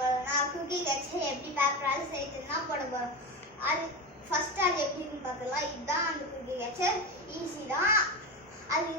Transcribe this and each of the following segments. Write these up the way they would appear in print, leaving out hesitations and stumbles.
போறோம்னா cookie catcher எப்படி பேப்பரால் சேர்த்துனா போட போறோம். அது ஃபர்ஸ்ட் அது எப்படின்னு பார்க்கலாம். இதுதான் அந்த குக்கி கேட்சர், ஈஸி தான் அது.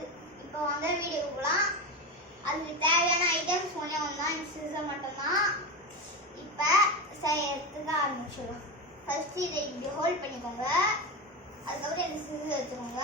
இப்போ வாங்க வீடியோ போகலாம். அதுக்கு தேவையான ஐட்டம்ஸ் ஒன்றே ஒன்று தான், இந்த சிசர் மட்டும்தான். இப்போ செய்யறதுக்கு ஆரம்பிச்சிடும். ஃபர்ஸ்ட் இதை இப்படி ஹோல்ட் பண்ணிக்கோங்க. அதுக்கப்புறம் இந்த சிசர் எடுத்துக்கோங்க.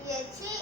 இதை வச்சு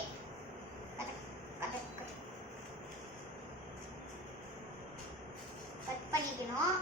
கட் பண்ணிக்கணும்.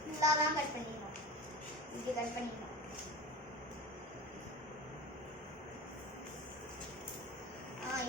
ஃபுல்லாக தான் கட் பண்ணிக்கணும். இப்படி கட் பண்ணிக்கணும்.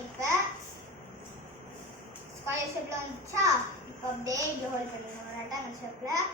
இப்போ ஸ்கொயர் ஷேப்பில் வந்துச்சா, இப்போ அப்படியே இப்படி ஹோல்ட் பண்ணிக்கணும் ரெக்டாங்கிள் ஷேப்பில்.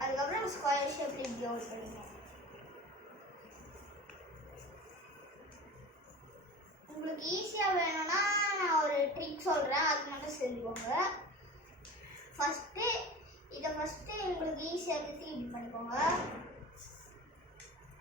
அதுக்கப்புறம் ஸ்கொயர் ஷேப்பில் இப்படி ஹோல்ட் பண்ணிக்கணும். உங்களுக்கு ஈஸியாக வேணும்னா நான் ஒரு ட்ரிக் சொல்கிறேன், அது மட்டும் செஞ்சுக்கோங்க. ஃபஸ்ட்டு உங்களுக்கு ஈஸியாக இருக்கிறது இப்படி பண்ணிக்கோங்க.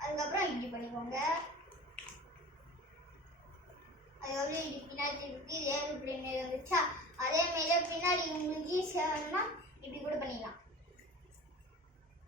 அதுக்கப்புறம் இப்படி பண்ணிக்கோங்க. அதுக்கப்புறம் இப்படி பின்னாடி திருப்பி ஏரோப்ளேன் மாரி வந்துச்சா, அதேமாரியே பின்னாடி உங்களுக்கு ஈஸியாக வேணும்னா இப்படி கூட பண்ணிக்கலாம்.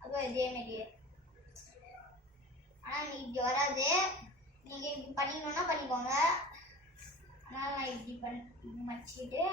அதுவும் இதேமாரியே. ஆனால் நீங்கள் இப்படி வராது, நீங்கள் இப்படி பண்ணிக்கணுன்னா பண்ணிக்கோங்க. ஆனால் நான் இப்படி மடிச்சுக்கிட்டு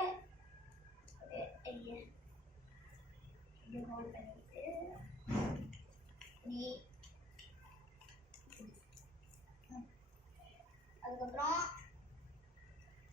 இப்படி ஹோல்ட் பண்ணிக்கிட்டு அதுக்கப்புறம்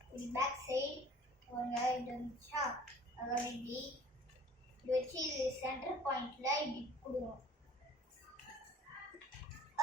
இப்படி பேக் சைடு இப்படி வந்துச்சா, அதோட இப்படி வச்சு இது சென்டர் பாயிண்ட்ல இப்படி கொடுக்கணும்.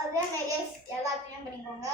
அதே மாதிரியே எல்லாத்தையும் பண்ணிக்கோங்க.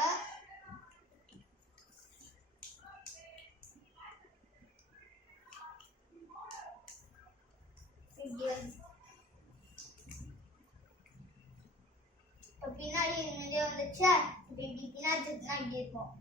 பின்னாடி வந்துச்சா, இப்படி பின்னாடி இப்படி இருக்கும்.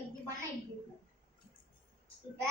இப்படி பண்ணா இப்படி இருக்கும். இப்ப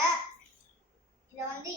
இதை வந்து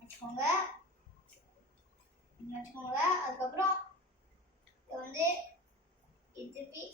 வச்சுக்கோங்க. அதுக்கப்புறம் இதை வந்து திருப்பி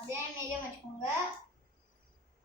அதே மாரியே வச்சுக்கோங்க.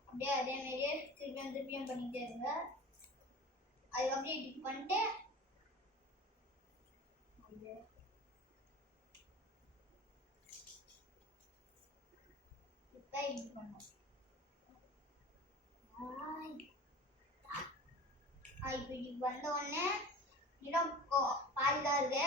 அப்படியே அதே மாரியே திருப்பியும் பண்ணிக்கிட்டே இருங்க. அதுக்கப்புறம் இப்படி பண்ணிட்டு இப்போ இப்படி பண்ணோம். இப்போ இப்படி வந்த உடனே இன்னும் பாதி தான் இருக்கு.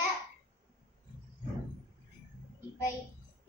இப்போ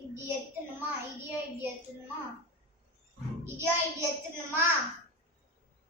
இப்படி எடுத்துணுமா, இதையும் இப்படி எடுத்துணுமா,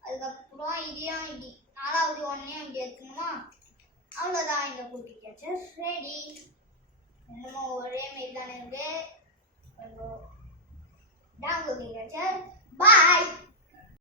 அதுக்கப்புறம் இதையும் இப்படி நாலாவது ஒன்னையும் இப்படி எடுத்துணுமா, அவ்வளோதான். இந்த குக்கி கேட்சர் ரெடி. இன்னமும் ஒரே மாரி தானே இருக்கு. Cookie catcher